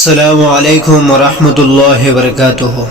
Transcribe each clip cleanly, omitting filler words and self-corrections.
السلام علیکم ورحمۃ اللہ وبرکاتہ۔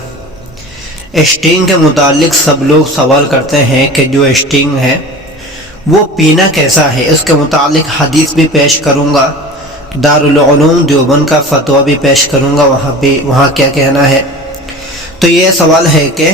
اسٹنگ کے متعلق سب لوگ سوال کرتے ہیں کہ جو اسٹنگ ہے وہ پینا کیسا ہے۔ اس کے متعلق حدیث بھی پیش کروں گا، دارالعلوم دیوبند کا فتویٰ بھی پیش کروں گا، وہاں کیا کہنا ہے۔ تو یہ سوال ہے کہ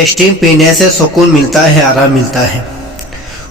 اسٹنگ پینے سے سکون ملتا ہے، آرام ملتا ہے،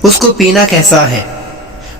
اس کو پینا کیسا ہے۔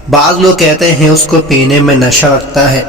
بعض لوگ کہتے ہیں اس کو پینے میں نشہ لگتا ہے،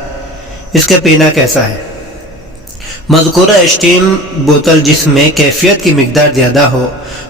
اس کا پینا کیسا ہے۔ مذکورہ اسٹیم بوتل جس میں کیفیت کی مقدار زیادہ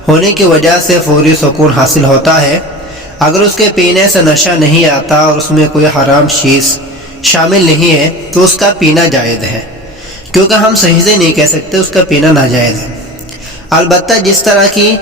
ہونے کی وجہ سے فوری سکون حاصل ہوتا ہے، اگر اس کے پینے سے نشہ نہیں آتا اور اس میں کوئی حرام چیز شامل نہیں ہے تو اس کا پینا جائز ہے، کیونکہ ہم صحیح سے نہیں کہہ سکتے اس کا پینا ناجائز ہے۔ البتہ جس طرح کی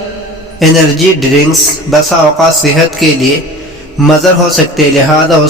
انرجی ڈرنکس بسا اوقات صحت کے لیے مضر ہو سکتے، لہذا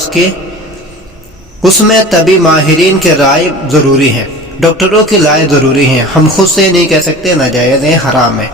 اس میں طبی ماہرین کے رائے ضروری ہے، ڈاکٹروں کی رائے ضروری ہے۔ ہم خود سے نہیں کہہ سکتے ناجائز ہے، حرام ہے۔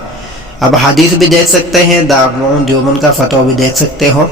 اب حدیث بھی دیکھ سکتے ہیں، دارالعلوم دیوبند کا فتویٰ بھی دیکھ سکتے ہو۔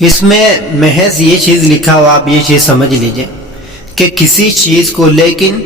اس میں محض یہ چیز لکھا ہوا، آپ یہ چیز سمجھ لیجئے کہ کسی چیز کو لیکن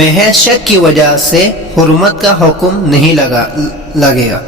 محض شک کی وجہ سے حرمت کا حکم نہیں لگے گا۔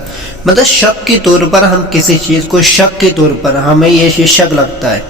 مطلب شک کے طور پر ہم کسی چیز کو شک کے طور پر ہمیں یہ چیز شک لگتا ہے،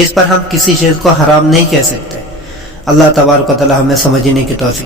اس پر ہم کسی چیز کو حرام نہیں کہہ سکتے۔ اللہ تبارک و تعالی ہمیں سمجھنے کی توفیق